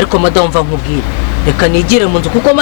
ariko madam mva nkubwire reka nigire mu nzu kuko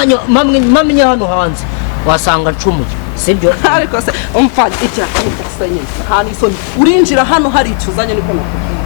mamye hano hanze wasanga ncumuye sibyo ariko se umfa icyaka udasanye hano isoni urinjira hano hari icyuzanye niko nakubwiye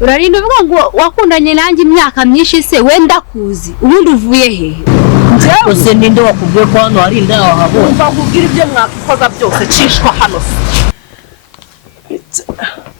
urarinda uvuga ngo wakundanye nanjye imyaka myinshi se wenda kuzi ubundi uvuye hehe njyewe se ninde wakubwiye ko hano hari inda wahabonye umva nkubwire ibyo mwakikoza byose cishwa hano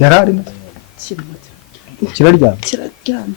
yarari kiraryama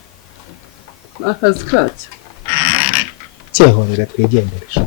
akazi kacyo cyehorera twigenderesha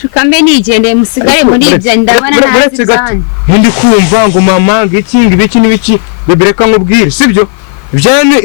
shukambe nigendeye musigare muri ibyo ndabona ntazi cyane ndi kumva ngo mama ngikinga ibiki n'ibiki bebereka nkubwire sibyo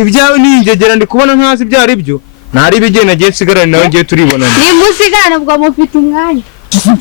ibyawe n'ingegera ndi kubona ntazi byari byo nari bigenda giye sigarana nawe ngiye turibonana ni musigara bwo mufite umwanya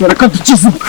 reka tukizuka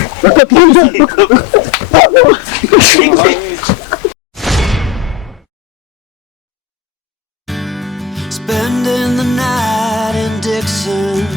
Spending the night in Dixon,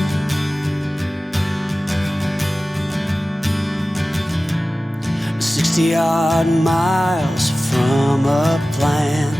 $60-odd miles from a plan.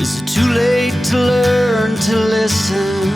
Is it too late to learn to listen?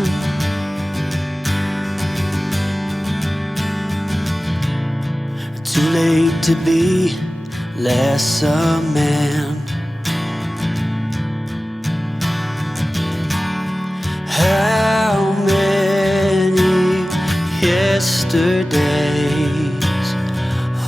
Too late to be less a man. How many yesterdays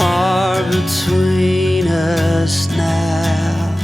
are between us now?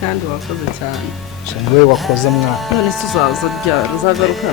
kandi wakoze cyane wewe wakoze mwa none tuzaza ryari uzagaruka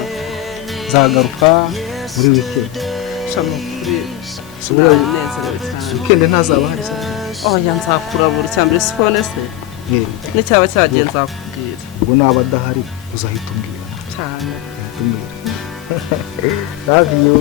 zagaruka muri weekend shamo kuri subira nezerewe cyane weekend ntazaba hari se oya nzakurabura cyambere sipone se n'icyaba cyagiye nzakubwira ubwo naba adahari uzahita umbwira cyane love you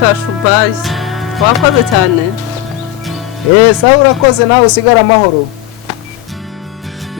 shashu bye wakoze cyane sawa urakoze nawe usigara amahoro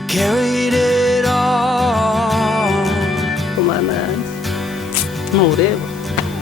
Carried it all. kumana ntureba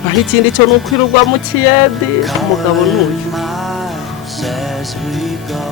aho ikindi cyo nukwirwa mu kiyedi umugabo n'uyu Miles as we go.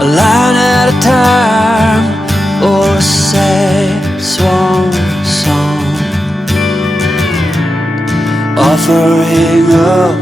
A line at a time, or a sad swan song, offering up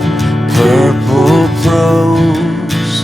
purple prose.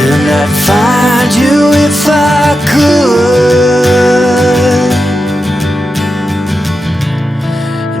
And I'd find you if I could,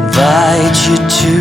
invite you to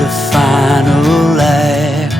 the final act.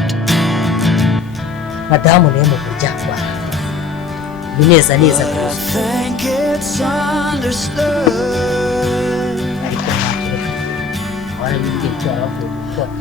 madamu niyo mu buryawa bineza neza I think it's understood.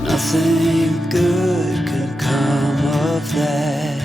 Nothing good can come of that.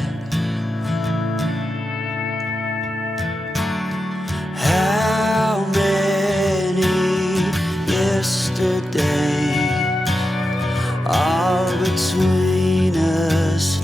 How many yesterdays are between us?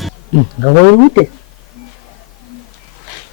ngabo wite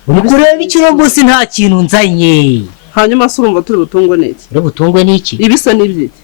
uri kureba ikiro munsi nta kintu nzanye hanyuma se urumva turi butungwe n'iki uri butungwe n'iki ibisa n'ibyiki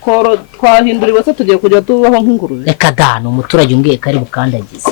koro twahinduriwe se tugiye kujya tubaho nk'ingurube reka dano umuturage umbwiye kari bukandagize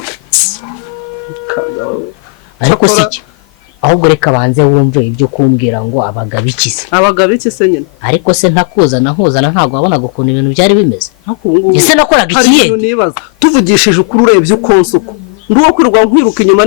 ariko siki ahubwo reka banze wumve ibyo kumbwira ngo abagabo ikize abagabo iki se nyine ariko se ntakuzana ntago wabonaga ukuntu ibintu byari bimeze hakungu ese nakoraga hari ikiye ibintu nibaza tuvugishije ukuri urebye ukonse uko ndi uwo kwirirwa nkwiruka inyuma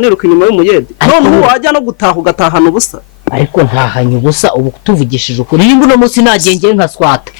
niruka inyuma y'umuyede none ubu wajya no gutaha ugatahana ubusa ariko ntahanye ubusa ubu tuvugishije ukuri nimba uno munsi nagengeye nka swata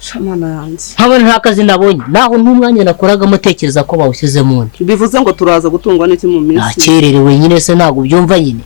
shamana yanjye nkabona nta kazi nabonye naho n'umwanya nakoragamo tekereza ko bawushyize mu ndi bivuze ngo turaza gutungwa n'iki mu minsi nakererewe nyine se ntabwo byumva nyine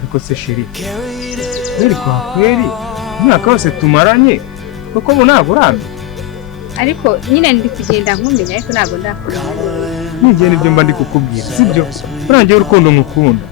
ariko se shiri kweri kwa kweri imyaka yose tumaranye kuko ubu ntabwo uramye ariko nyine ndi kugenda nkumenya ariko ntabwo ndakura n'igihe nibyo mba ndi kukubwira sibyo urangiye urukundo nkukunda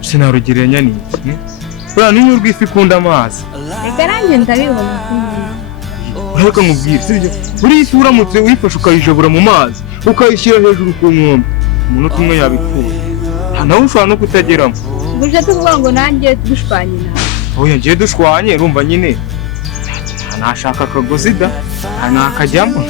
sinarugereranya n'iki buriya niyo urw'ifi ikunda amazi reka nanjye ndabibona reka nkubwire sibyo buriya isi uramutse uyifashe ukayijabura mu mazi ukayishyira hejuru ku nkombe umunota umwe yabikura nta nawe ushobora no kutageramo Guje tuvuga ngo nanjye dushwanye nawe. oya ngiye dushwanye urumva nyine nashaka akagozi da nakajyamo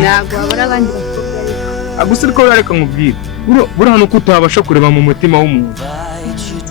Ntabwo wabura abandi bakobwa. gusa ariko reka nkubwire buriya nuko utabasha kureba mu mutima w'umuntu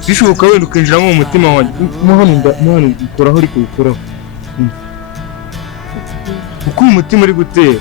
bishoboka wenda ukinjiramo mu mutima wanjye muhano ukuraho uri kuwukuraho uko umutima uri gutera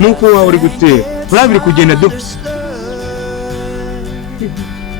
nuko wawe uri gutera buriya biri kugenda dupfa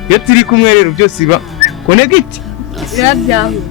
iyo turi kumwe rero byose biba konegiti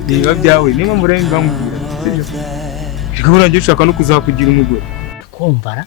biba byawe niba murenga bamubwira reka buriya ngiye ushaka no kuzakugira umugore kumvara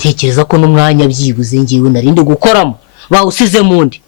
tekereza ko n'umwanya byibuze ngiwe narindi gukoramo bawusize mundi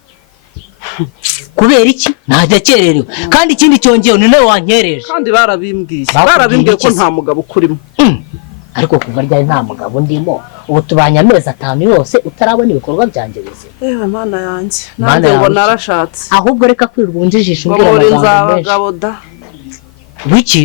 kubera iki ntajya akererewe kandi ikindi cyongeyeho ni nawe wankereje kandi barabimbwiye ko nta mugabo ukurimo ariko kuva ryari nta mugabo ndimo ubu tubanye amezi 5 yose utarabona ibikorwa byanjye bize yewe mana yanjye nanjye ngo narashatse ahubwo reka kwirirwa unjijisha umbwira amagambo menshi wiki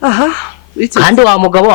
aha kandi wa mugabo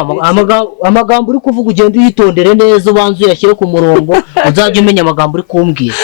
amagambo uri kuvuga ugenda uyitondere neza ubanze uyashyire ku murongo uzajya umenya amagambo uri kumbwira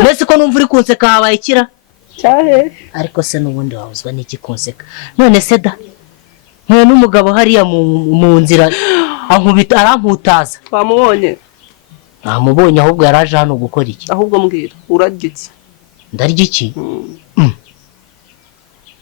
mbese ko numva uri kunseka habaye ikira cyahe ariko se n'ubundi wabuzwa n'iki kunseka none se da none n'umugabo hariya mu nzira ankubita aramputaza twamubonye namubonye ahubwo yaraje hano gukora iki ahubwo mbwira urarya iki ndarya iki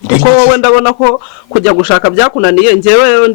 kuko wowe ndabona ko kujya gushaka byakunaniye njyewe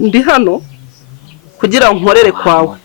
ndi hano kugira ngo nkorere kwawe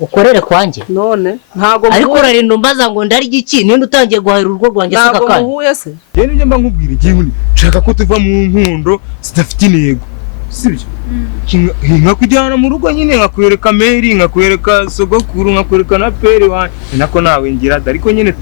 ukorere kwanjye none ntago ariko urarinda umbaza ngo ndarya iki ninde utangiye guhahira urugo rwanjye saka kandi ntago muhuye se rero njye mba nkubwira igihe nshaka ko tuva mu nkundo zidafite intego sibyo nkakujyana mu rugo nyine nkakwereka meri nkakwereka sogokuru nkakwereka na peri wanjye nako nawe ngira ariko nyine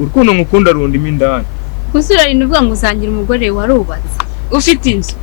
urukundo ngukunda rundimo indani Kusurarinda uvuga ngo usangira umugore warubatse ufite inzu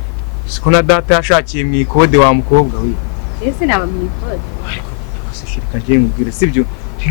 siko na data yashakiye mu ikode wa mukobwa we ese naba mu ikode shirika ngiye nkubwira sibyo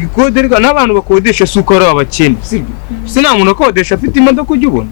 ikode reka n'abantu bakodesha suko ari abakene sibyo se nta muntu akodesha afite imodoka ujya ubona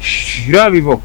shirabivo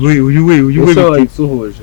uyu wayisuhuje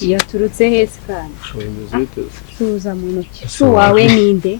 yaturutse hese kandi tuza mu ntoki su wawe ninde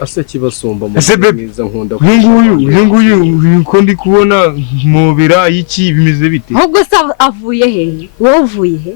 ase kibasumba mu mwiza nkunda uyu nguyu ko ndi kubona mubira iki bimeze bite ahubwo se avuye hehe wowe uvuye he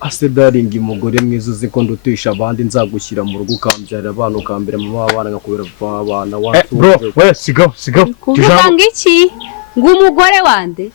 ase daringi umugore mwiza uzi ko ndutisha abandi nzagushyira mu rugo ukambyarira abana ukambera mama w'abana nkakubera papa w'abana bro we sigaho kuvuga ngo iki ngo umugore wande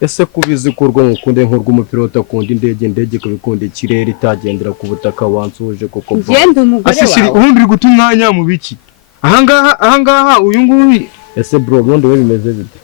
ese kubizi ko urwo mukunde nk'urw'umupilota akunda indege kubikunda ikirere itagendera ku butaka wansuje koko ngende umugore wawe ubundi uri guta umwanya mu biki ahangaha uyu nguyu ese bro ubundi we bimeze bite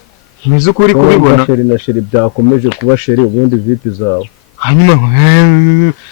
bimeze uko uri kubibona sheri na sheri byakomeje kuba sheri ubundi vipi zawe hanyuma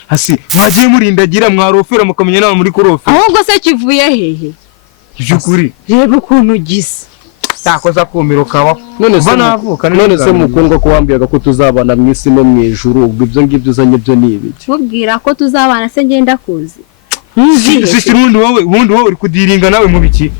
hasi mwagiye murindagira mwarofera mukamenya nawe muri kurofera ahubwo se kivuye hehe byukuri reba ukuntu gisa takoza kumiro kawa none se mukundwa ko wambyaga ko tuzabana mu isi no mu ijuru ubwo ibyo ngibyo uzanye byo ni ibiki mubwira ko tuzabana se ngenda kuzi sisi ubundi wowe uri kudiringa nawe mu biki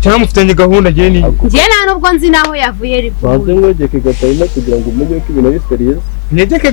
cyangwa mufitanye gahunda ngiye ni ngiye nta nubwo nzi naho yavuye rivuye banze mwegeke Gatarina kugira ngo umenye ko ibintu ari serious nyegeke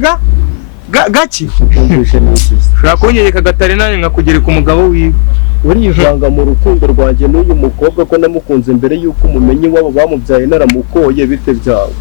gaki ushaka kunyegeka Gatarina nkakugereka umugabo wiwe urivanga mu rukundo rwanjye n'uyu mukobwa ko namukunze mbere yuko umumenye wabo bamubyaye naramukoye bite byawe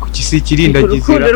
kuki si kirindagizira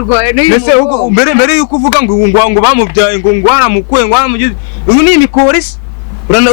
mbese mbere yuko uvuga ngo bamubyaye ngo waramukoye ngo waramugize uyu ni imikorisi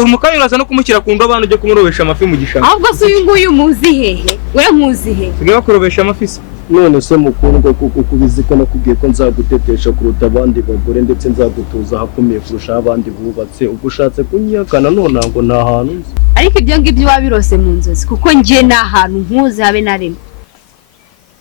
umukanya uraza no kumushyira ku ndo abantu ujye kumurobesha amafi mu gishanga ahubwo se uyu nguyu muzi hehe we nkuzi he sigaye bakurobesha amafi se none se mukundwa kuko kubizi ko nakubwiye ko nzagutetesha kuruta abandi bagore ndetse nzagutuza ahakomeye kurusha abandi bubatse ubwo ushatse kunyihakana none ngo nta hantu nzi ariko ibyo ngibyo wabirose mu nzozi kuko ngiye nta hantu nkuzi habe na rimwe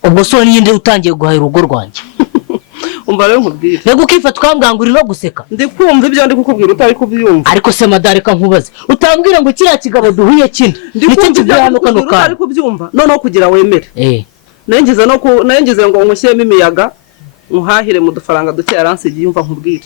ubwo so ninde utangiye guhahira urugo rwanjye umva rero nkubwire rego ukifata ukambwangura no guseka ndi kumva ibyo ndi kukubwira utari kubyumva ariko se madare ka nkubaze utambwira ngo kiriya kigabo duhuye kindi nicyo kigano kano utari kubyumva noneho kugira wemere nengeze ngo nkushyiremo imiyaga nkuhahire mu dufaranga duke yaransigiye yumva nkubwire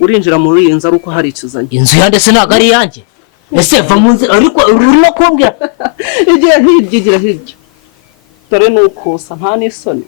urinjira muri iyi nzu ari uko hari ikizanye inzu yande se ntabwo ari iyanjye ese va mu nzu ariko uri no kumbwira igira hirya dore nukusa nta n'isoni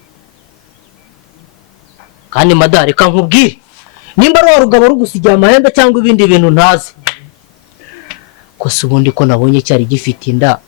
kandi madare reka nkubwire nimba ari warugabo rugusigiye amahembe cyangwa ibindi bintu ntazi gusa ubundi ko nabonye cyari gifite inda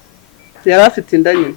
yari afite inda nyine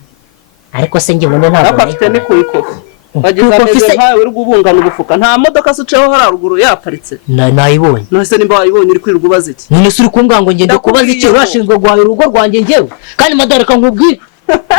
ariko se njyewe ntabwo afite ni kuyikofi wagize ameze nkawe uri gubungana ubufuka nta modoka se uceho haruguru yaparitse nayibonye nose nimba wayibonye uri kwirirwa ubaza iki none se uri kumbwira ngo ngende kubaza iki urashinzwe guhahira urugo rwanjye njyewe kandi madare reka nkubwire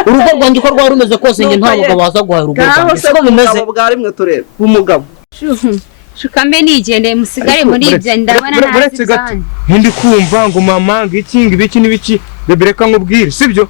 urugo rwanjye uko rwari rumeze kose njye nta mugabo waza guhahira urugo rwanjye siko bimeze bwa rimwe turebe umugabo shukambe nigendeye musigare muri ibyo ndabona ntazi cyane ndi kumva ngo mama ibiki n'ibiki bebe reka nkubwire sibyo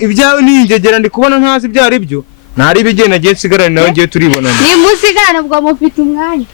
ibyawe n'ingegera ndi kubona ntazi ibyo ari byo ntari bigenda nagiye nsigarane nawe ngiye turibonana ni musigare ubwo mufite umwanya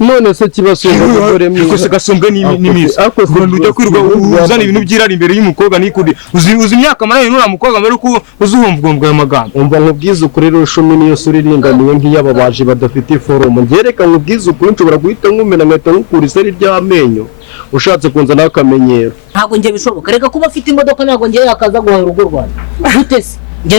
none se kibasumba umugore mwiza ariko se gasumbwe n'imizi ngo ujya kwirirwa uzana ibintu byirari imbere y'umukobwa n'ikudi uzi imyaka maranye n'ura mukobwa mbere uko uzumvwa ayo magambo umva nkubwiza ukuri rero shumi niyo suri ringaniwe nk'iy'ababaji badafite iforomo ngereka nkubwiza ukuri nshobora guhita nkumena nkahita nkukura iseri ry'amenyo ushatse kunza n'akamenyero ntabwo njye bishoboka reka kuba afite imodoka ntabwo njye yakaza guhahira urugo rwanjye gute se njye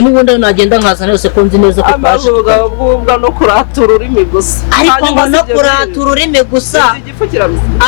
n'ubundi nagenda nkazana yose ko nzi neza ko twaje bwubwa no kuratura ururimi gusa ariko ngo no kuratura ururimi gusa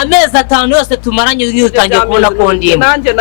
amezi 5 yose tumaranye niyo utangiye kubona ko ndimo nanjye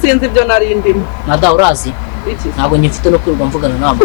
sinzi ibyo nari ndimo nada urazi iki ntabwo nyifite no kwirirwa mvugana nawe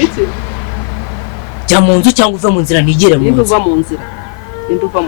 iki jya mu nzu cyangwa uve mu nzira ntigire mu nzu uva mu nzira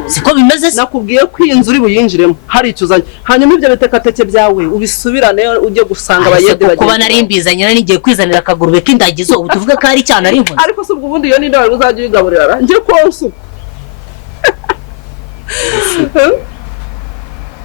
siko bimeze se nakubwiye ko iyi nzu uri buyinjiremo hari icyuzanye hanyuma ibyo bitekateke byawe ubisubirane ujye gusanga abayede bagiye kuba nari mbizanye n'igiye kwizanira akagurube k'indagizo ubu tuvuge ko ari cyane ari inkozi ariko se ubwo ubundi iyo ninde wari uzajya uyigaburira njye konsu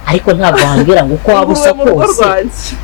ariko ntabwo wambwira ngo uko waba usa kose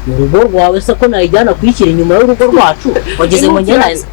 mu rugo rwawe se ko nayijyana kuyishyira inyuma y'urugo rwacu wageze mu ngeneza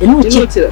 inukira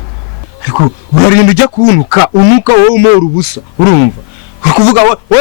ariko urarinda ujya kunuka wowe umora ubusa urumva kuvuga we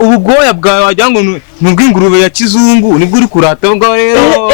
ubu bwoya bwawe wagira ngo n'ubw'ingurube ya kizungu nibwo uri kurata ngo rero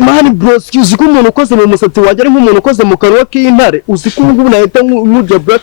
mani bro uzi ko umuntu ukoze mu musatsi wajya ari nk'umuntu ukoze mu kanwa k'intare uzi ko ubu nahita nk'ujya black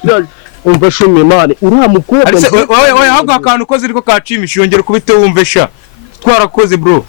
umva shumi mani uriya mukobwa wowe ahubwo akantu ukoze ariko kacimisha yongera kubite wumve sha twarakoze bro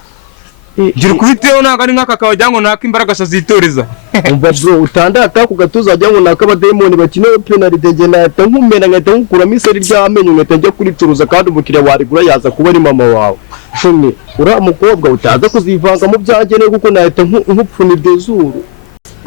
gira kubiteho ntabwo ari nk'aka kawagira ngo naka imbaraga zitoreza umva bro utandata ku gatuza ajya ngo naka abademoni bakineye penalty nge nahita nkumena nkahita nkukuramo iseri ry'amenyo nkahita njya kuricuruza kandi umukiriya warigura yaza kuba ari mama wawe shumi uriya mukobwa utaza kuzivanga mu byagenewe kuko nahita nkupfunirwa izuru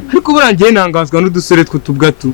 ariko burangiye ntangazwa n'udusore tw'utubwatu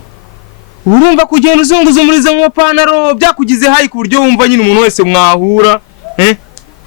urumva kugenda uzunguza umurizo mu mapantaro byakugize hayi ku buryo wumva nyine umuntu wese mwahura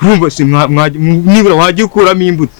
urumva se nibura wajya ukuramo imbuto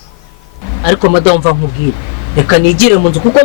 ariko madamu mva nkubwire reka nigire mu nzu kuko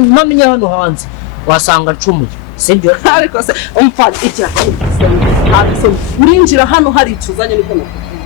mpamenya hano hanze wasanga ncumuye sibyo ariko se umva icya urinjira hano hari icuzanye niko nakubwiye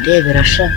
ndebera sha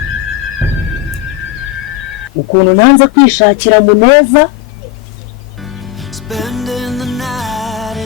ukuntu nanze kwishakira Muneza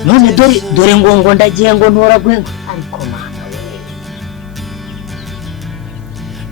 none dore ngo ndagiye ngo ntoragwe ariko mana we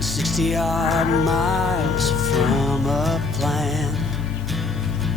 60 miles from a plan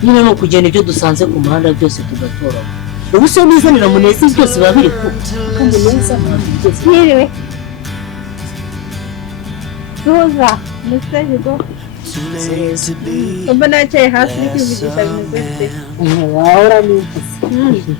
nyine no kugenda ibyo dusanze ku muhanda byose tugatora ubu se nizanira Muneza byose babiri ku kandi neza byose niriwe Roza musejigo Mbona cyaye hasi n'ikivugisha bimeze wahora n'iki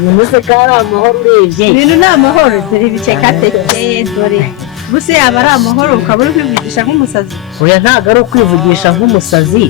bimeze kari amahoro urebye ibintu ni amahoro dore ibice katekeye dore buse yaba ari amahoro ukaba uri kwivugisha nk'umusazi oya ntabwo ari ukwivugisha nk'umusazi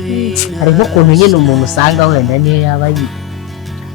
hari nk'ukuntu nyine umuntu usanga wenda niyo yaba yi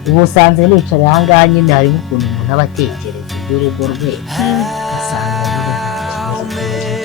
ubu usanze nicaye aha ngaha nyine hari nk'ukuntu umuntu aba atekereza iby'urugo rwe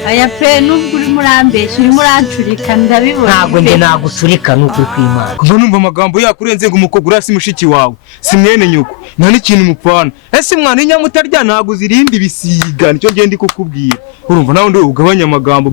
aya pe nubwo uri murambeshya uri murancurika ndabibona ntabwo njye nagucurika n'ukuri kw'Imana kuva numva amagambo yakurenze ngo umukobwa urasi mushiki wawe si mwene nyuko nta n'ikintu mupfana ese mwana inyamutarya ntabwo zirindi bisiga nicyo ngenda kukubwira urumva nawe ndi ugabanya amagambo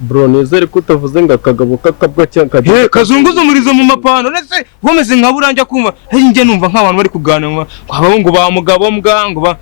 bro nizere ko utavuze ngo akagabo kakabwa cyangwa kazunguza umurizo mu mapano nese womeze nka buranja kumva njye numva nk'abantu bari kuganira ngo ba mugabo mbwa ngo ba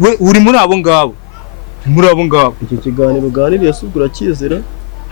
we uri muri abo ngabo iki kiganiro uganiriye sugura kizera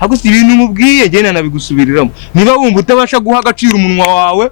hagusi ibintu mubwiye njye nanabigusubiriramo niba wumva utabasha guha agaciro umunwa wawe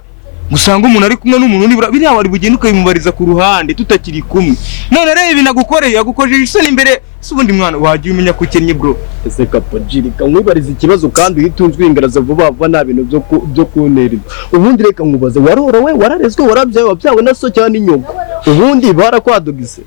gusanga umuntu ari kumwe n'umuntu nibura biriya wari bugenda ukabimubariza ku ruhande tutakiri kumwe. None rero ibi nagukoreye yagukojeje isoni imbere subundi mwana wagiye umenya ko ukennye bro. Ese kapojiri kamwibariza ikibazo kandi uyitunzwe ingaraza vuba vuba nta bintu byo kunterera. Ubundi reka nkubaze warorowe wararezwe warabyawe wabyawe na so cyane inyoko. Ubundi barakwadugise.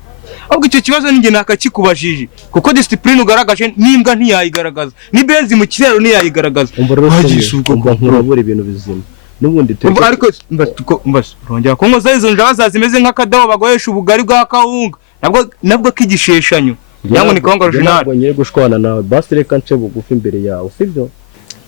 Ahubwo icyo kibazo ninjye nakakikubajije kuko discipline ugaragaje n'imbwa ntiyayigaragaza ni benzi mu kirero ntiyayigaragaza. Umva nkurabura ibintu bizima. Nubundi teke ariko mbas rongera ko ngoza izo njabaza zimeze nk'akadobo bagoyesha ubugari bwa kawunga nabwo kigisheshanyo yango ni kawunga original. Ntabwo nyere gushwana nawe basi reka nce bugufi imbere yawe sibyo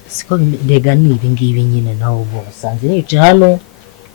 siko rega ni ibi ngibi nyine nawe ubu usanze nice hano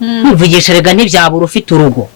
mvugisha rega ntibyabura ufite urugo.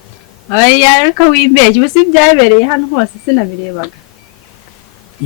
Oya reka wimbeje ubusi byabereye hano hose sinabirebaga.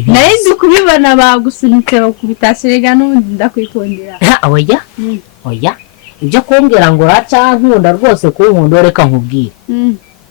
Naizi kubibana bagusunitse bakubitasirega n'ubundi ndakwikundira. Oya oya ibyo kumbwira ngo racyankunda rwose kunkunda reka nkubwire.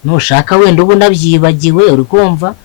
Nushaka wenda ubu nabyibagiwe uri kumva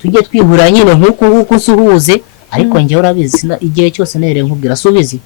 tujye twihura nyine nkuko usuhuze ariko njye urabizi igihe cyose nereye nkubwira subizi.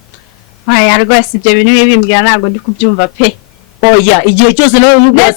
Oya rwose ibyo bintu bibimbwira ntabwo ndi kubyumva pe. Oya igihe cyose nawe nkubwira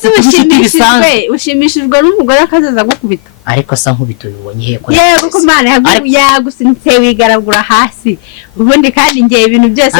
ushimishijwe n'umugore akazaza gukubita. Ariko sa nkubito bibonye he ko yego ko mana yagusunitse wigaragura hasi ubundi kandi ngiye ibintu byose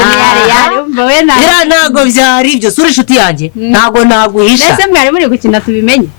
yari umva we ntago byari ibyo sura inshuti yanjye ntago naguhisha. Nese mwari muri gukina tubimenye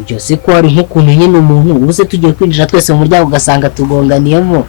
ujyo se ko ari nk'ukuntu nyine umuntu ubuse tugiye kwinjira twese mu muryango ugasanga tugonganiyemo.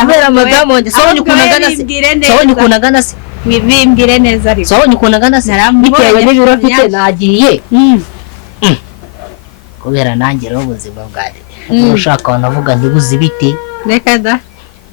Kubera madamu wanjye sabonye ukunagana se bimbwire neza ariko sabonye ukunagana se bitewe n'ibiro afite nagiye kubera nanjye rero ubuzima bwari ushaka wanavuga ntibuzi bite reka da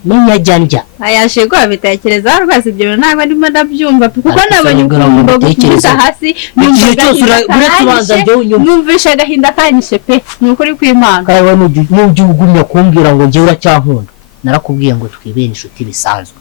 n'unyajyanja ayashe ko abitekereza rwose ibyo ntabwo ndimo ndabyumva kuko nabonye ukuntu gukubita hasi igihe cyose uratubanza njye unyumva numvisha agahinda kanyishe pe nukuri kw'Imana kawe n'ujye ugumya kumbwira ngo njye uracyankunda narakubwiye ngo twibere inshuti bisanzwe.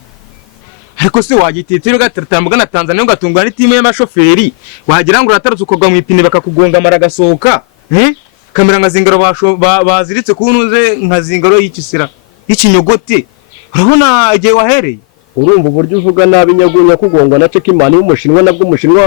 Ariko se wagititira ugatatambwa na Tanzania ugatungwa n'itime y'amashoferi wagira ngo uratarutse ukogwa mu ipine bakakugonga amaragasohoka kamera nkazingaro baziritse kunuze nkazingaro y'ikisira y'ikinyogote urabona igihe wahereye. Urumva uburyo uvuga nabi nyagunya kugongwa na Cekimani w'umushinwa nabwo umushinwa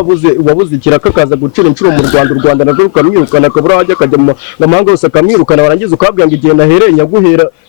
wabuze ikiraka kaza gucira inshuro mu Rwanda narwo rukamwirukana kabura hajya kajya mu mahanga yose akamwirukana warangiza ukabwira ngo igihe nahereye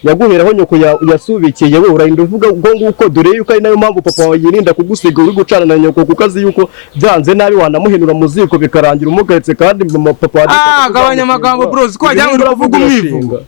nyaguheraho nyoko yasubikiye we urarinda uvuga ngo nguko dore yuko ari nayo mpamvu papa wawe yirinda kugusiga uri gucana na nyoko kuko azi yuko byanze nabi wanamuhenura mu ziko bikarangira umugahetse kandi papa wa gabanya amagambo bros ko wajya ngo kuvuga umwivugo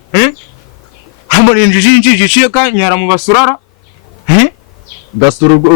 hamurinjije kanyara mu basurara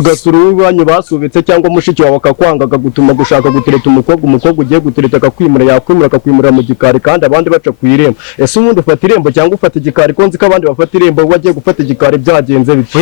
gasura ubanyu basubitse cyangwa mushiki wawe akakwangaga gutuma gushaka gutereta umukobwa ugiye gutereta akakwimura mu gikari kandi abandi baca ku irembo. Ese ubundi ufata irembo cyangwa ufata igikari konzi ko abandi bafata irembo wagiye gufata igikari byagenze bite?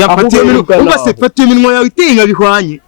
Fata iminwa yawe itenga bihwanye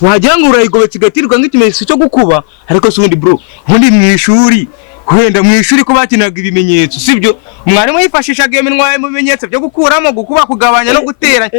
wagira ngo urayigobe kigatirwa nk'ikimenyetso cyo gukuba ariko se ubundi bro ubundi mwishuri kwenda mwishuri ko bakinaga ibimenyetso sibyo umwarimu yifashishaga iyo minwa mu bimenyetso byo gukuramo gukuba kugabanya no guteranya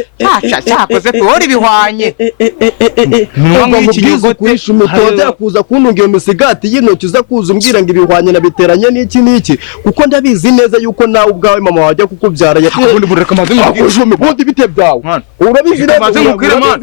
cyakoze tori bihwanye ngo ikinyogo kwishuma toza kuza kununga iyo misigati y'intoki uza kuza umbwira ngo ibihwanye na biteranye n'iki kuko ndabizi neza yuko nawe ubwawe mama wajya kukubyara ubundi bureka maze ngukujuma ubundi bite byawe urabizi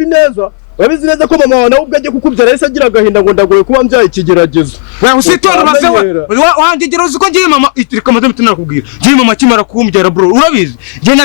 neza urabizi neza ko mama wawe nawe ubwo ajya kukubyara yese agira agahinda ngo ndagoye kuba mbyaye ikigeragezo. Usitonda basewe wangegera uzi ko ngiye mama reka maze mutuna nakubwira ngiye mama kimara kumbyara bro urabizi ngiye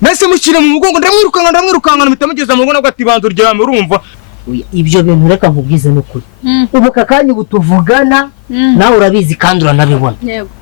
nase mushyire mu mugongo ndamwirukanga mitamugeza mu rugo ati banza uryame urumva. Ibyo bintu reka nkubwize n'ukuri ubu kakanya ubu tuvugana nawe urabizi kandi uranabibona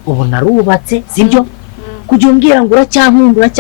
ubu narubatse sibyo kujya umbwira ngo uracyankunda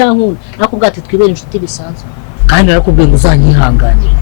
nakubwira ati twibere inshuti bisanzwe kandi narakubwiye ngo uzanyihanganire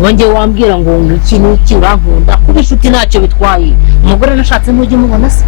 wongeye wambwira ngo iki urankunda kuba inshuti ntacyo bitwaye umugore nashatse ntujye mubona se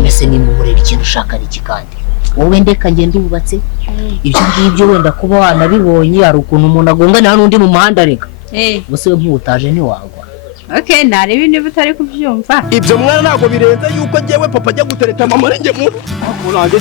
mbese nimumurera ikintu ushaka ari iki kandi wowe ndeka ngende ububatse ibyo ngibyo wenda kuba wanabibonye hari ukuntu umuntu agongana n'undi mu muhanda reka ubuse nk'utaje ntiwagwa. Okay narebe niba utari kubyumva ibyo mwana ntago birenze yuko ngewe papa ajya gutereta mama renge mu nanjye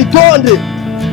itonde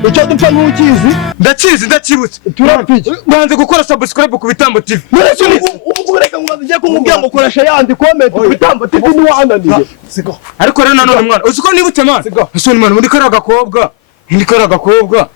icyo dupfa ntukizi ndakibutse turapiki banze gukora subscribe ku Bitambo TV ubu reka ngo ugiye kumubwira ngo koresha yandi comment ku Bitambo TV ni wananiye ariko rero nanone mwana uziko nibutse mwana ese ni mwana muri karaga gakobwa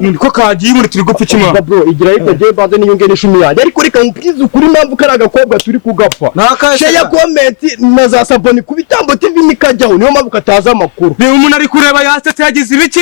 Ndi ko kagiye muri turi gupfa kimana bro igira itagiye baze n'inyunge n'ishumi yanjye ariko reka nkubwize ukuri impamvu karaga kobwa turi kugapfa share comment na za saboni ku Bitambo TV nikajyaho niyo mpamvu kataza amakuru reba umuntu ari kureba yasetse yagize ibiki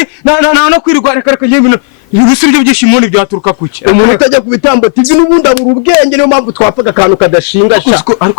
no kwirirwa reka ngiye ibisubyo byishimo ni byaturuka kuki umuntu utajya ku Bitambo TV n'ubundi abura ubwenge niyo mpamvu twapaga akantu kadashinga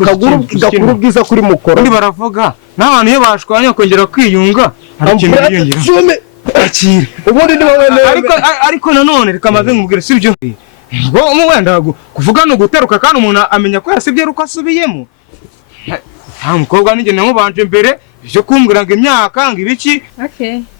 kaguru bwiza kuri mukoro ndi baravuga n'abantu iyo bashwanya kongera kwiyunga akire ubundi ni wowe ariko nanone reka maze nkubwire sibyo ngo wenda kuvuga no guteruka kandi umuntu amenya ko yasibye ruko asubiyemo nta mukobwa n'inge namubanje mbere byo kumbwira ngo imyaka ngo ibiki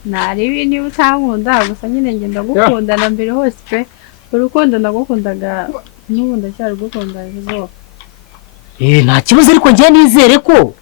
naribi niba utankunda gusa nyine nge ndagukundana mbere hose pe urukundo ndagukundaga n'ubu ndacyari gukunda rwo nta kibazo ariko ngiye nizere ko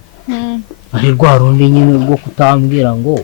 ari rwa rundi nyine rwo kutambwira ngo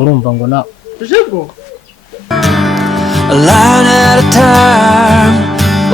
urumva ngo na Jigo a line at a time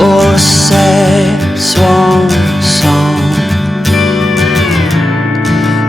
or a sad swan song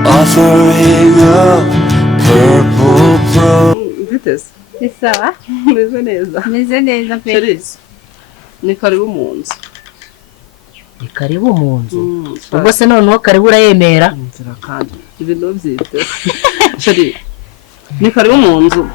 offering up purple pro Vitesse isawa meze neza pe Cherise ni karibu mu nzu ubwo se noneho karibu urayemera nzira kandi ibintu byite Cherise ni karibu mu nzu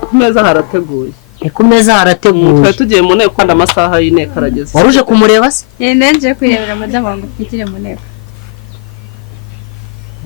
ku meza harateguye ku meza harateguye twa tugiye mu nteko kandi amasaha y'inteko arageze waruje kumureba se nje kwirebera madame wangu twigire mu nteko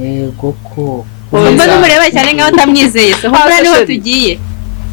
yego ko ubwo numureba cyane ngaho utamwizeye se hobora niho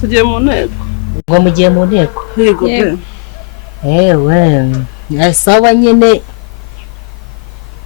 tugiye mu nteko ngo mugiye mu nteko yego pe sawa nyine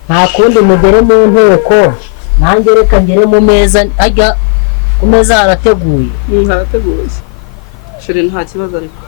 nta kundi mugere mu nteko nanjye reka ngere mu meza ajya ku meza harateguye Shiri nta kibazo ariko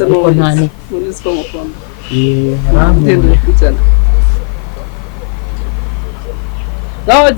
ariko ntane muri siko mukunda nawe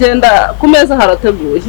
genda ku meza harateguye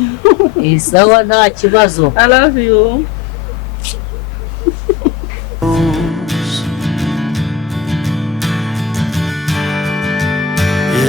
sawa nta kibazo I love you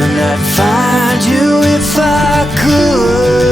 and I'd find you if I could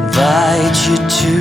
invite you to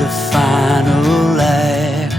the final act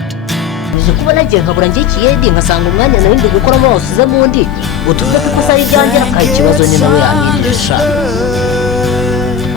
kuba nagiye nkabura ngiye kiyedi nkasanga umwanya nari ndi gukoramo wasuze mu ndi utuvuga ko ikosa ari ryanjye akaha ikibazo ni nawe yamwirisha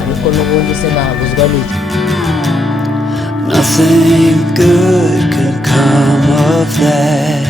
ariko n'ubundi se ntabuzwa n'iki nothing good could come of that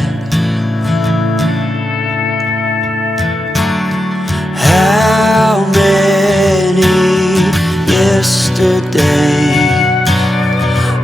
how many yesterdays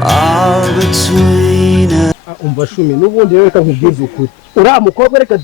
are between us umva shumi n'ubundi reka nkubwize ukuri uriya mukobwa reka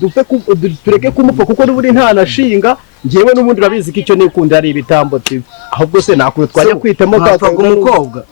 tureke kumupfa kuko n'ubundi ntanashinga ngewe n'ubundi urabizi ko icyo nikunda ari Ibitambo TV ahubwo se nakure twajya kwitamo ntapfaga umukobwa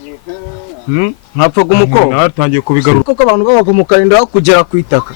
ntapfaga umukobwa natangiye kubigarura kuko abantu babaga mu karinda kugera ku itaka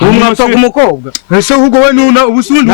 mwapfaga umukobwa ese ahubwo we nuna ubusundi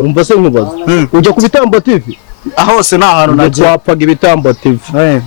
umva se nkubaza ujya ku Bitambo TV ahose nta hantu nagiye twapfaga Ibitambo TV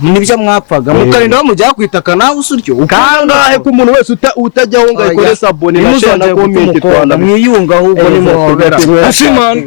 nibyo mwapfaga mu karinda bamujya kwitaka nawe usuryo kangahe ko umuntu wese utajyaho ngo akore sabone na share na comment twana mwiyunga ahubwo ni muhobera ashimana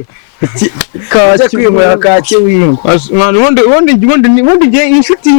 kaje kwimura kake winga mwana ubundi ngiye inshuti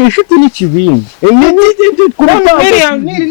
n'ikibindi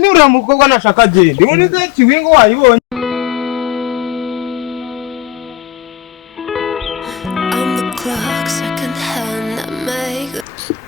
ni uriya mukobwa nashaka agenda ubundi se ikibingo wayibonye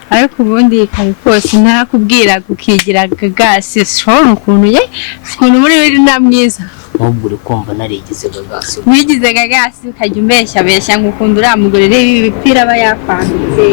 ariko ubundi kari kose ntarakubwira gukigira gagasi ushobora ukuntu muri biri na mwiza ahubwo uri kumva narigize gagasi wigize gagasi ukajya umbeshya nk'ukunda uriya mugore reba ibipira aba yakwambitse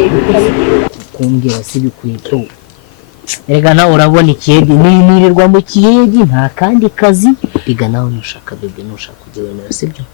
kumbwira si bikwito erega nawe urabona ikiyedi nirirwa mu kiyedi nta kandi kazi biga nawe nushaka bebe nushaka kujya wemera sibyo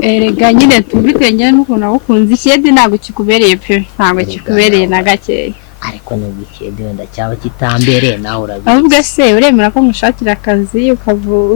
erega nyine tubitengera n'ukuntu agukunze ikiyedi ntabwo kikubereye pe ntabwo kikubereye na gakeya ariko nubwo ikiyedi wenda cyaba kitambereye nawe urabizi ahubwo se uremera ko mushakira akazi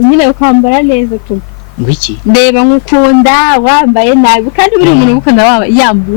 nyine ukambara neza tu ngwiki ndeba nkukunda wambaye nabi kandi buri muntu ukunda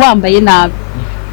wambaye nabi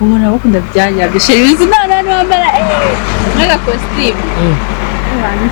umuntu ukunda byanyabye sheri uzi none wambara naga costume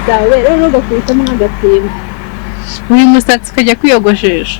sawa rero ugakubita mwagatemba uyu musatsi kajya kwiyogoshesha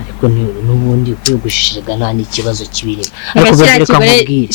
ariko n'ubundi kwiyogosheshaga nta n'ikibazo kibirimo ariko bereka mubwire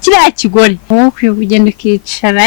kiriya kigore ukwiye kugenda ukicara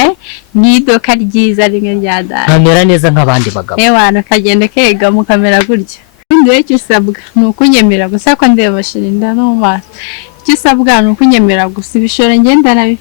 n'idoka ryiza rimwe rya dada kamera neza nk'abandi bagabo ewana kagenda kega mu kamera gutya ndetse icyo usabwa ni ukunyemera gusa ko ndeba shirinda no mu maso icyo usabwa ni ukunyemera gusa ibishoro ngenda nabi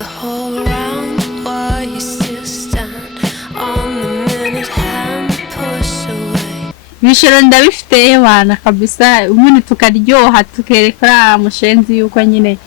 ibishoro ndabifite ewana kabisa ubundi tukaryoha tukerekana mushenzi yuko nyine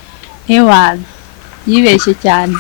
ewana yibeshye cyane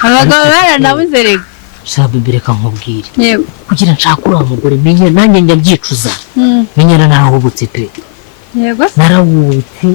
abagabo baranabuze rega sabe bireka nkubwire yego kugira nshakura umugore menye nanjye njya byicuza menyana narahubutse pe yego narahubutse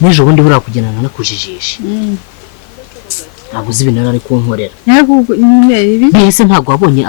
n'ejo bundi buriya kugendana nakujijisha ntabwo uzi ibintu nari kunkorera mbese ntabwo wabonye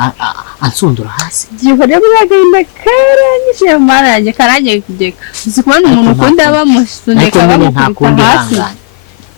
ansundura hasi gihore buragahinda karanyishe maranye karanye kugeka uzi kubona umuntu ukunda bamusunika bamukubita hasi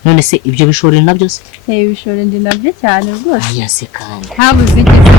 none se ibyo bishore nabyo se ibishore ndi nabyo cyane rwose aya se kandi habuze igeze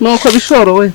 nuko bishorowe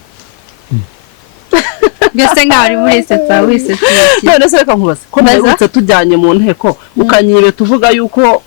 gase ngaho ari muri setsa wisetsa none se reka nkubaze ko ndabutse tujyanye mu nteko ukanyibe tuvuga yuko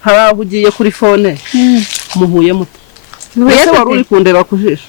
harahugiye kuri phone muhuye muto ese wari uri kundeba kujisha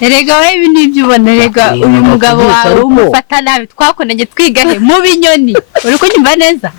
erega we ibi nibyo ubona erega uyu mugabo wawe umufata nabi twakundanye twiga he mu binyoni uri kunyumva neza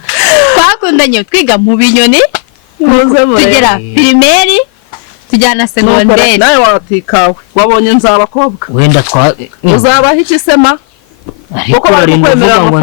twakundanye twiga mu binyoni tugera primaire tujyana secondaire nawe watikawe wabonye nzabakobwa wenda uzabaha iki sema kuko bari kuvuga ngo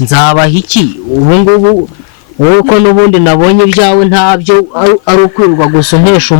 nzabaha iki ubu ngubu wowe ko n'ubundi nabonye ibyawe ntabyo ari ukwirirwa gusa untesha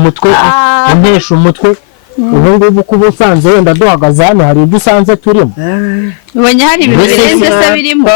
umutwe ubu ngubu kuba usanze wenda duhagaze hano hari ibyo usanze turimo ubonye hari ibintu birenze se birimo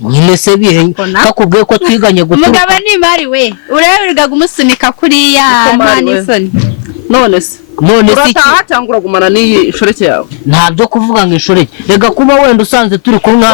nyine se bihe kakubwiye ko twiganye guturuka umugabo nimari we ureberwaga umusunika kuriya manisoni none se urataha cyangwa uragumana n'iyi inshoreke yawe ntabyo kuvuga ngo inshoreke rega kuba wenda usanze turi kumwe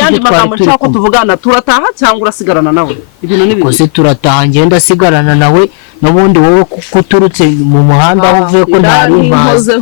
yandi magambo nshaka ko tuvugana turataha cyangwa urasigarana nawe ibintu n'ibintu kose turataha ngenda asigarana nawe n'ubundi wowe kuturutse mu muhanda aho uvuye ko ntari mpazi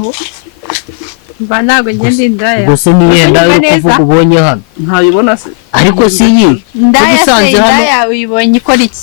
mba ntabwo ngenda indaya gusa niyenda uri kuvuga ubonye hano ntayibona se ariko si iyi indaya uyibonye ikora iki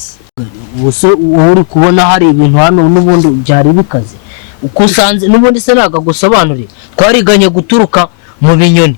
ubuse uri kubona hari ibintu hano n'ubundi byari bikaze uko usanze n'ubundi se ntago gusobanurira twariganye guturuka mu binyoni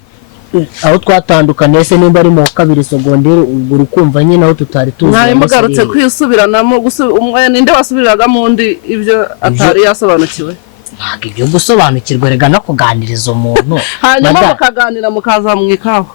aho twatandukanye se nimba ari mu kabiri secondaire ubwo uri kumva nyine aho tutari tuzi nari mugarutse kwisubiranamo umwe ninde wasubiraga mu ndi ibyo atari yasobanukiwe ntabwo ibyo gusobanukirwa rega no kuganiriza umuntu hanyuma mukaganira mukaza mu ikawa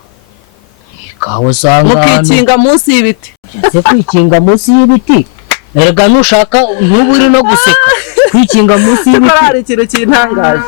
usanga mukikinga munsi y'ibiti se kwikinga munsi y'ibiti erega nushaka ntubu uri no guseka kwikinga munsi y'ibiti ko ari ikintu kintangaje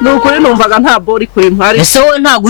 nukuri numvaga nta bori kuri mpari ese wowe ntabwo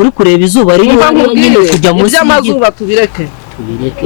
uri kureba izuba riri nyine kujya munsi y'amazuba tubireke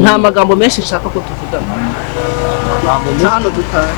nta magambo menshi nshaka ko tuvugana hano dutaha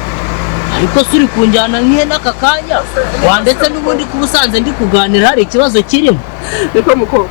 ariko suri kunjyana nk'ihe n'aka kanya wandetse n'ubundi kuba usanze ndi kuganira hari ikibazo kirimo niko muko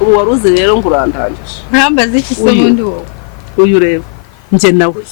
ubu waruzi rero ngo urandangije ntambaze iki se ubundi wowe uyu reba njye nawe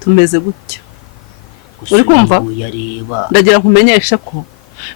tumeze gutya uri kumva ndagira nkumenyeshe ko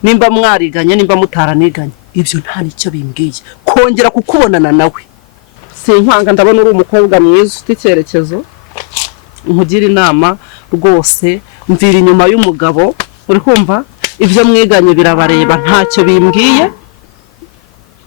nimba mwariganye nimba mutaraniganye ibyo nta nicyo bimbwiye kongera kukubonana nawe sinkwanga ndabona uri umukobwa mwiza ufite icyerekezo nkugira inama rwose mvira inyuma y'umugabo uri kumva ibyo mwiganye birabareba ntacyo bimbwiye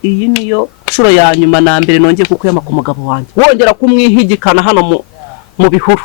iyi niyo nshuro ya nyuma na mbere nongeye kukuyama ku mugabo wanjye wongera kumwihigikana hano mu bihuru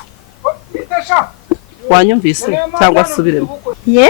wanyumvise cyangwa asubiremo ye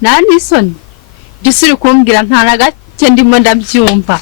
nandi isoni gisuri kumbwira nta na gake ndimo ndabyumva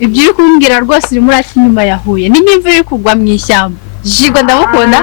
ibyo uri kumbwira rwose uri muri ati nyuma yahuye n'imvura iri kugwa mu ishyamba jigo ndamukunda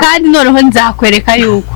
kandi noneho nzakwereka yuko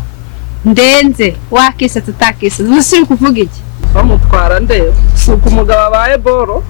ndenze wakise tutakise usuri kuvuga iki bamutwara ndeba si uko umugabo abaye boro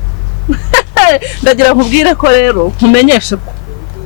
ndagira nkubwire ko rero nkumenyeshe ko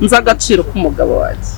nzi agaciro k'umugabo wanjye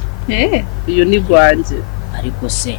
iyo ni rwanjye ariko se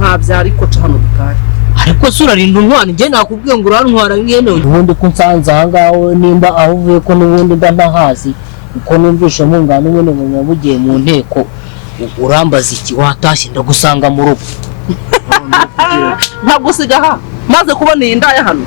ntabyara ariko ca hano dutahe. ariko se urarinda untwara njye nakubwiye ngo urantwara nkene ubundi ko nsanze aha ngaho nimba aho uvuye ko n'ubundi mba ntahazi uko numvishe mungana ubundi ngo nyabugiye mu nteko urambaza iki watashye ndagusanga mu rugo ntagusiga aha maze kubona iyi ndaya hano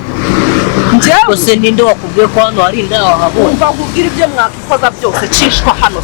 njyewe se ninde wakubwiye ko hano hari indaya wahabonye umva nkubwira ibyo mwakikoza byose cishwa hano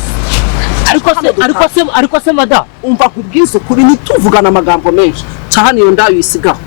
ariko se mada umva nkubwiza ukuri ntituvugana amagambo menshi ca hano iyo ndaya uyisigaho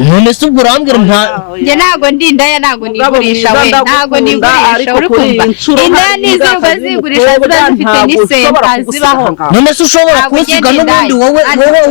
none se ubwo urambwira nta njye ntago ndi indaya ntago nigurisha we ntago nigurisha uri kumva indaya n'izirirwa zigurisha ziba zifite n'isenta zibaho none se ushobora kunsiga n'ubundi wowe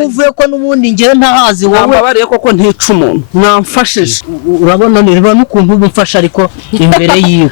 uvuye ko n'ubundi njyewe ntahazi wowe wambabariye koko ntica umuntu mwamfashije urabona nireba n'ukuntu ubumfasha ariko imbere yiwe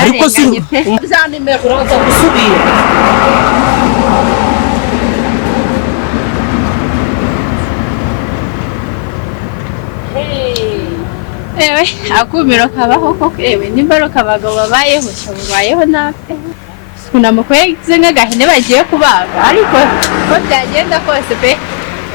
ariko si byanime uraza gusubira ewe akumiro kabaho koko ewe nimbaruka abagabo babayeho babayeho nape kunamukweze nk'agahene bagiye kubaga ariko ko byagenda kose pe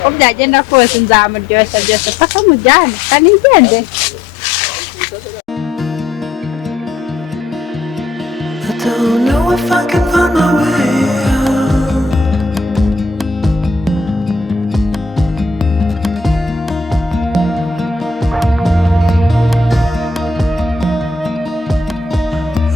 ko byagenda kose nzamuryoshya byose paka mujyane kandi ngende I don't know if I can find my way out.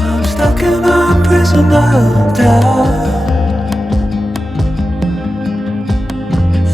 I'm stuck in a prison of doubt.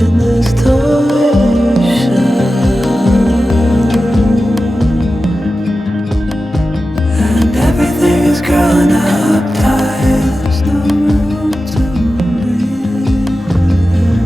In this torsion, and everything is growing up tight. There's no room to breathe.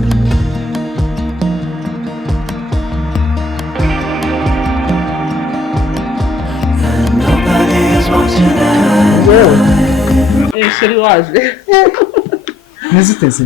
And nobody is watching at night. sheri waje niziteze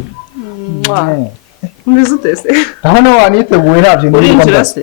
nizutese aho nawe waniteguye ntabyo urinjira se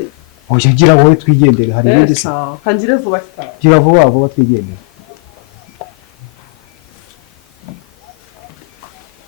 oya gira wowe twigendere hari ibindi se kangire vuba cyane gira vuba twigendere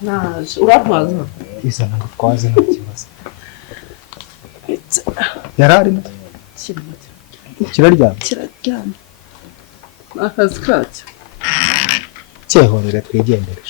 naje urantwaza izana ngo twaze nta kibazo yararimo kiraryamye akazi kacyo cyehorere twigendere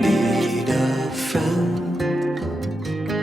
Need a friend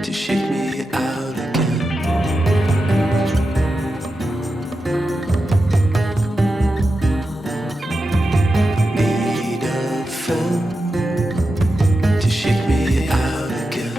to shake me out again. Need a friend to shake me out again.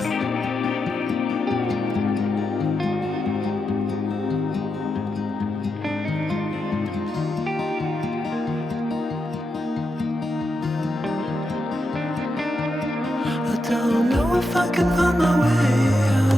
I don't know if I can find my way out.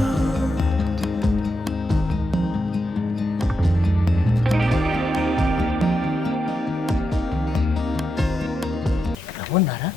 urabonara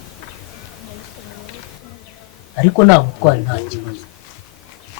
ariko nta mutwari nta kibazo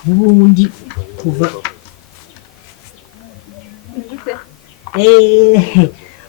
n'ubundi kuva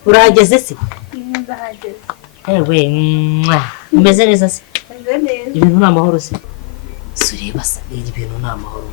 urahageze se ewe umeze neza se ibintu ni amahoro se sureba se ibintu ni amahoro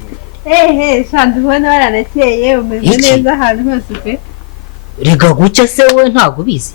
shandu ubona waranakeye umeze neza ahantu hose pe rega gucya se we ntago bizi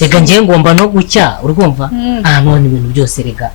rega ngiye ngomba no gucya urumva ahantu hano ibintu byose rega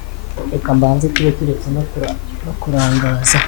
reka mbanze tube turetse no kurangaza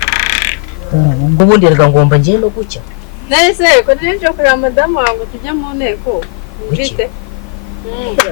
ubundi rega ngomba ngiye no gucya nari se ko tuje kureba madamu wangu tujya mu nteko bite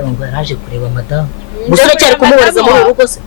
ngo yaraje kureba madamu gusa cyari kumubaza muri urugo se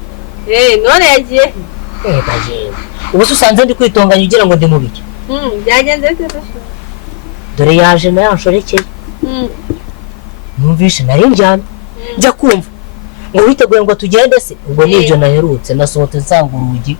none yagiye bagiye ubu se usanze ndi kwitonganya ugira ngo ndi mu biki byagenze bite dore yaje na yanshorekeye numvishe nari njyana njya kumva ngo witeguye ngo tugende se ubwo nibyo naherutse nasohotse nsanga urugi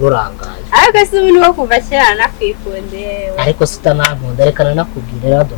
rurangaye ariko se ubu niho kuva kera nakwikunde ariko se utanankunda reka nanakubwire rado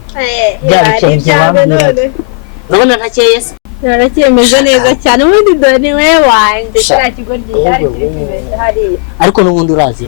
bya bikeye byo wambwira urabona ntakeye se Naracyemeza neza cyane ubundi dore ni we wanjye kiriya kigo ryari kiri kwibeshya hariya ariko n'ubundi urazi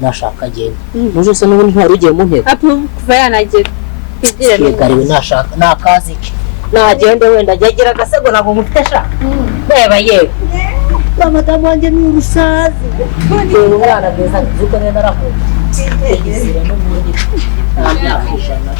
nashaka agenda nuje se n'ubundi ntwari ugiye mu ntebe kuva yanagera twigire kariwe nashaka nakazi ke nagende wenda agira agasego ntabwo mufite sha reba yewe madamu wanjye ni urusazi reba umwana mwiza nzuko nenda arakunda igizire n'ubundi nta myaka ijana